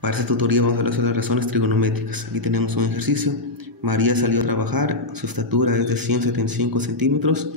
Para este tutorial vamos a hablar sobre las razones trigonométricas. Aquí tenemos un ejercicio. María salió a trabajar, su estatura es de 175 centímetros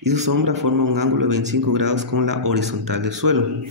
y su sombra forma un ángulo de 25 grados con la horizontal del suelo.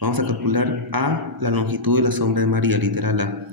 Vamos a calcular A, la longitud de la sombra de María, literal A.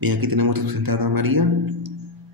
Bien, aquí tenemos representada a María,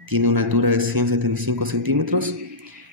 tiene una altura de 175 centímetros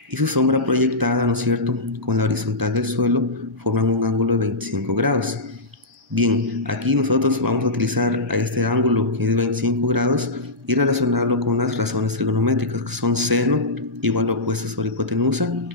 y su sombra proyectada, ¿no es cierto?, con la horizontal del suelo forman un ángulo de 25 grados. Bien, aquí nosotros vamos a utilizar a este ángulo que es 25 grados y relacionarlo con las razones trigonométricas que son seno igual a opuesto sobre hipotenusa,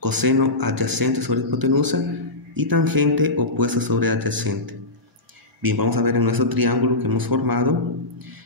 coseno adyacente sobre hipotenusa y tangente opuesto sobre adyacente. Bien, vamos a ver en nuestro triángulo que hemos formado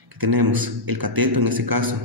que tenemos el cateto en este caso.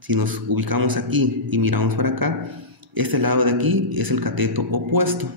Si nos ubicamos aquí y miramos para acá, este lado de aquí es el cateto opuesto.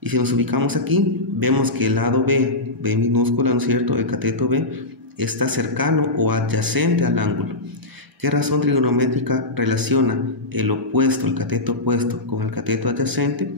Y si nos ubicamos aquí, vemos que el lado B minúscula, ¿no es cierto?, el cateto B, está cercano o adyacente al ángulo. ¿Qué razón trigonométrica relaciona el opuesto, el cateto opuesto, con el cateto adyacente?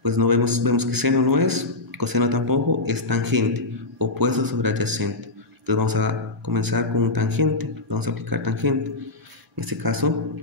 Pues no vemos que seno no es, coseno tampoco, es tangente, opuesto sobre adyacente. Entonces vamos a comenzar con un tangente, vamos a aplicar tangente. En este caso,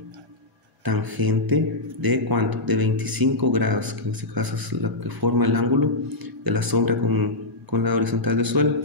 tangente de ¿cuánto? De 25 grados, que en este caso es lo que forma el ángulo de la sombra con la horizontal del suelo.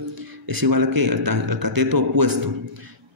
Es igual a ¿qué? Al cateto opuesto.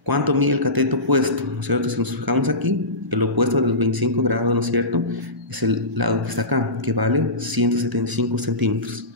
¿Cuánto mide el cateto opuesto? ¿No es cierto? Si nos fijamos aquí, el opuesto de los 25 grados, ¿no es cierto?, es el lado que está acá, que vale 175 centímetros.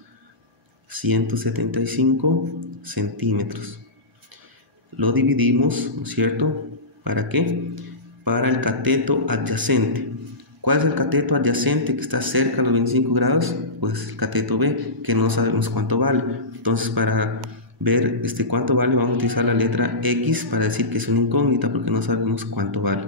175 centímetros. Lo dividimos, ¿no es cierto? ¿Para qué? Para el cateto adyacente. ¿Cuál es el cateto adyacente que está cerca a los 25 grados? Pues el cateto B, que no sabemos cuánto vale. Entonces, para ver cuánto vale, vamos a utilizar la letra X para decir que es una incógnita porque no sabemos cuánto vale.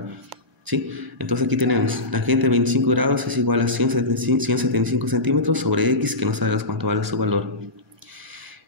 ¿Sí? Entonces aquí tenemos tangente de 25 grados es igual a 175 centímetros sobre X, que no sabemos cuánto vale su valor.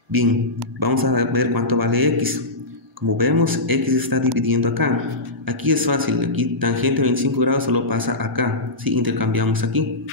Bien, vamos a ver cuánto vale X. Como vemos, X está dividiendo acá. Aquí es fácil, aquí tangente de 25 grados solo pasa acá, ¿sí? Intercambiamos aquí.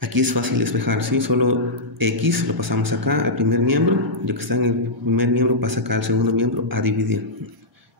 Aquí es fácil despejar, ¿sí? Solo X lo pasamos acá al primer miembro, y lo que está en el primer miembro pasa acá al segundo miembro a dividir,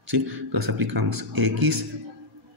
¿sí? Entonces aplicamos X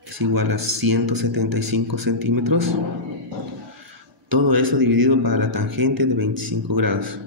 es igual a 175 centímetros. Todo eso dividido para la tangente de 25 grados.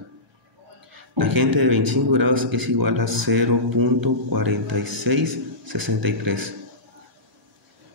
Tangente de 25 grados es igual a 0.4663.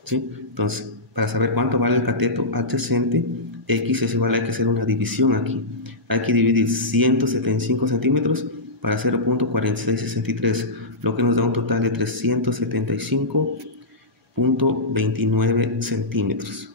¿Sí? Entonces, para saber cuánto vale el cateto adyacente, X es igual a, hay que hacer una división aquí. Hay que dividir 175 centímetros para 0.4663, lo que nos da un total de 375.29 centímetros.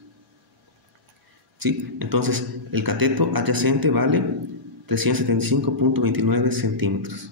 ¿Sí? Entonces, el cateto adyacente vale 375.29 centímetros.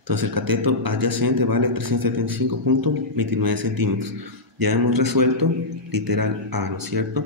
Entonces el cateto adyacente vale 375.29 centímetros. Ya hemos resuelto literal A, ¿no es cierto?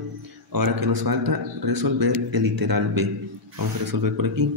Ahora que nos falta resolver el literal B. Vamos a resolver por aquí.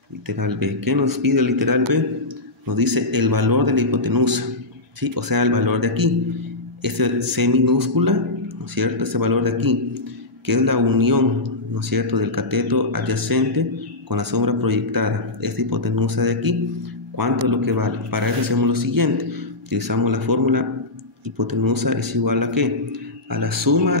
Literal B. ¿Qué nos pide el literal B? Nos dice el valor de la hipotenusa, ¿sí? O sea, el valor de aquí. Este C minúscula, ¿no es cierto? Este valor de aquí, que es la unión, ¿no es cierto?, del cateto adyacente con la sombra proyectada. Esta hipotenusa de aquí, ¿cuánto es lo que vale? Para eso hacemos lo siguiente. Utilizamos la fórmula hipotenusa es igual a ¿qué? A la suma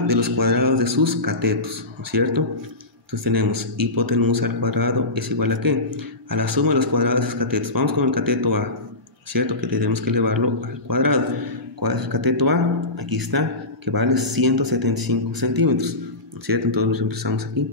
de los cuadrados de sus catetos, ¿no es cierto? Entonces tenemos hipotenusa al cuadrado es igual a ¿qué? A la suma de los cuadrados de sus catetos. Vamos con el cateto A, ¿no es cierto?, que tenemos que elevarlo al cuadrado. ¿Cuál es el cateto A? Aquí está, que vale 175 centímetros, ¿no es cierto? Entonces empezamos aquí.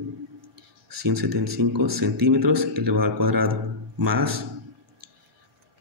175 centímetros elevado al cuadrado más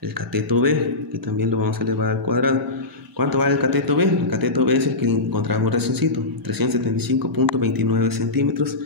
el cateto B, que también lo vamos a elevar al cuadrado. ¿Cuánto vale el cateto B? El cateto B es el que encontramos reciéncito, 375.29 centímetros,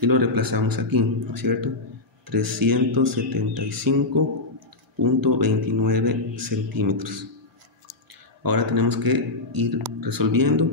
y lo reemplazamos aquí, ¿no es cierto? 375.29 centímetros. Ahora tenemos que ir resolviendo,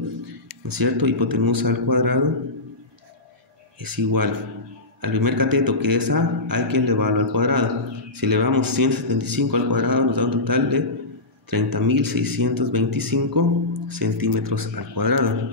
¿no es cierto? Hipotenusa al cuadrado es igual al primer cateto, que es A, hay que elevarlo al cuadrado. Si elevamos 175 al cuadrado, nos da un total de 30.625 centímetros al cuadrado.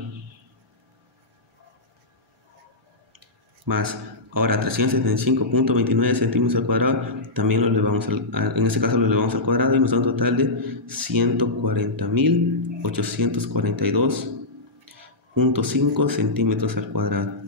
Más, Ahora 375.29 centímetros al cuadrado también lo elevamos en este caso lo elevamos al cuadrado y nos da un total de 140.842.5 centímetros al cuadrado.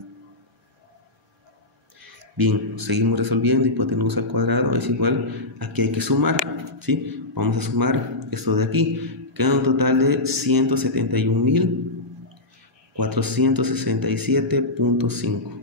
Bien, seguimos resolviendo. Hipotenusa al cuadrado es igual, aquí hay que sumar, ¿sí? Vamos a sumar esto de aquí, queda un total de 171.467.5.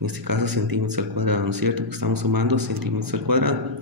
En este caso centímetros al cuadrado, ¿no es cierto? Estamos sumando centímetros al cuadrado.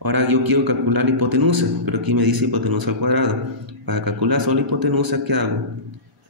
Ahora yo quiero calcular la hipotenusa, pero aquí me dice hipotenusa al cuadrado. Para calcular solo hipotenusa, ¿qué hago?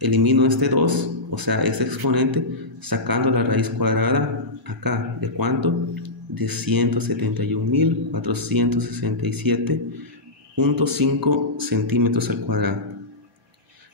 Elimino este 2, o sea, este exponente, sacando la raíz cuadrada acá. ¿De cuánto? De 171.467.5 centímetros al cuadrado.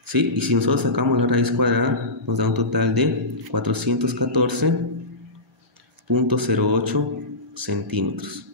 ¿Sí? Y si nosotros sacamos la raíz cuadrada, nos da un total de 414.08 centímetros.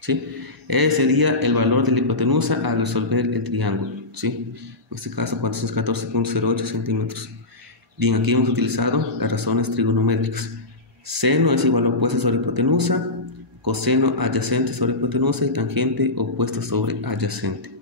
¿Sí? Ese sería el valor de la hipotenusa al resolver el triángulo, ¿sí? En este caso 414.08 centímetros. Bien, aquí hemos utilizado las razones trigonométricas. Seno es igual a opuesto sobre hipotenusa, coseno adyacente sobre hipotenusa y tangente opuesto sobre adyacente.